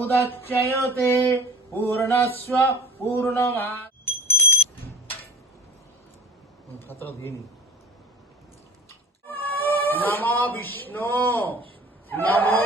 समुदच्यते पूर्णस्व पूर्णमादाय। नमो विष्णु नमो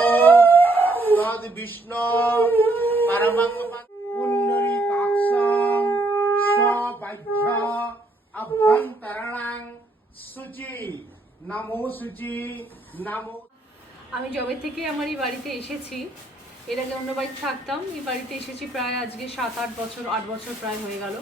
तद विष्णु परमं पुंडरीकाक्षं स्वबाह्य अभ्यन्तरणां शुचि नमो शुचि नमो। আমি যবে থেকে আমার এই বাড়িতে এসেছি, এর আগে অন্য বাড়িতে থাকতাম, এই বাড়িতে এসেছি প্রায় আজকে 7-8 বছর, 8 বছর প্রায় হয়ে গেল।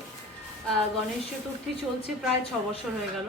গণেশ চতুর্থী চলছে প্রায় 6 বছর হয়ে গেল।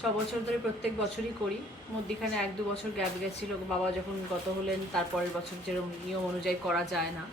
6 বছর ধরে প্রত্যেক বছরই করি। মধ্যিখানে 1-2 বছর গ্যাপ গেছিলো, বাবা যখন গত হলেন তারপরের বছর যেরকম নিয়ম অনুযায়ী করা যায় না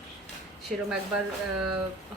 সেরকম একবার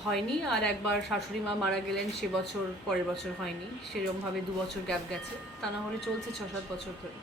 হয়নি, আর একবার শাশুড়ি মা মারা গেলেন সে বছর, পরের বছর হয়নি, সেরকমভাবে 2 বছর গ্যাপ গেছে। তা না হলে চলছে 6-7 বছর ধরে।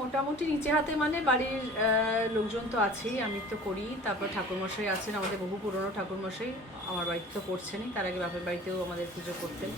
মোটামুটি নিচে হাতে মানে বাড়ির লোকজন তো আছেই, আমি তো করি, তারপর ঠাকুরমশাই আছেন, আমাদের বহু পুরনো ঠাকুরমশাই আমার বাড়িতে তো করছেনই, তার আগে বাপের বাড়িতেও আমাদের পুজো করতেন,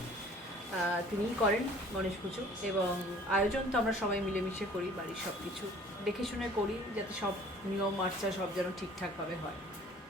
তিনিই করেন গণেশ পুজো। এবং আয়োজন তো আমরা সবাই মিলেমিশে করি, বাড়ির সব কিছু দেখে শুনে করি যাতে সব নিয়ম আর্চা সব যেন ঠিকঠাকভাবে হয়।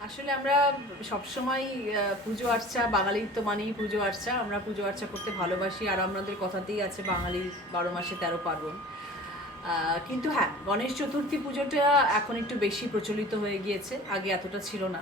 আসলে আমরা সবসময় পুজো আর্চা, বাঙালির তো মানেই পুজো আর্চা, আমরা পুজো আর্চা করতে ভালোবাসি, আর আমাদের কথাতেই আছে বাঙালির 12 মাসে 13 পার্বণ। কিন্তু হ্যাঁ, গণেশ চতুর্থী পুজোটা এখন একটু বেশি প্রচলিত হয়ে গিয়েছে, আগে এতটা ছিল না,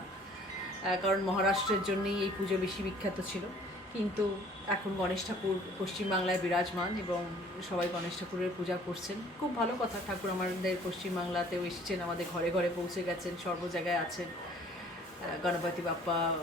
কারণ মহারাষ্ট্রের জন্যই এই পুজো বেশি বিখ্যাত ছিল। কিন্তু এখন গণেশ ঠাকুর পশ্চিমবাংলায় বিরাজমান এবং সবাই গণেশ ঠাকুরের পূজা করছেন, খুব ভালো কথা। ঠাকুর আমাদের পশ্চিমবাংলাতেও এসেছেন, আমাদের ঘরে ঘরে পৌঁছে গেছেন, সর্ব জায়গায় আছেন। গণপতি বাপ্পার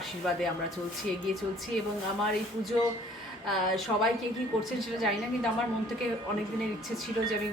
আশীর্বাদে আমরা চলছি, এগিয়ে চলছি। এবং আমার এই পুজো সবাই কে কী করছেন সেটা জানি না, কিন্তু আমার মন থেকে অনেক দিনের ইচ্ছে ছিল যে আমি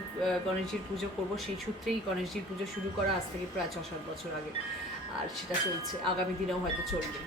গণেশজির পুজো করব, সেই সূত্রেই গণেশজির পুজো শুরু করা আজ থেকে প্রায় 6-7 বছর আগে, আর সেটা চলছে, আগামী দিনেও হয়তো চলবে।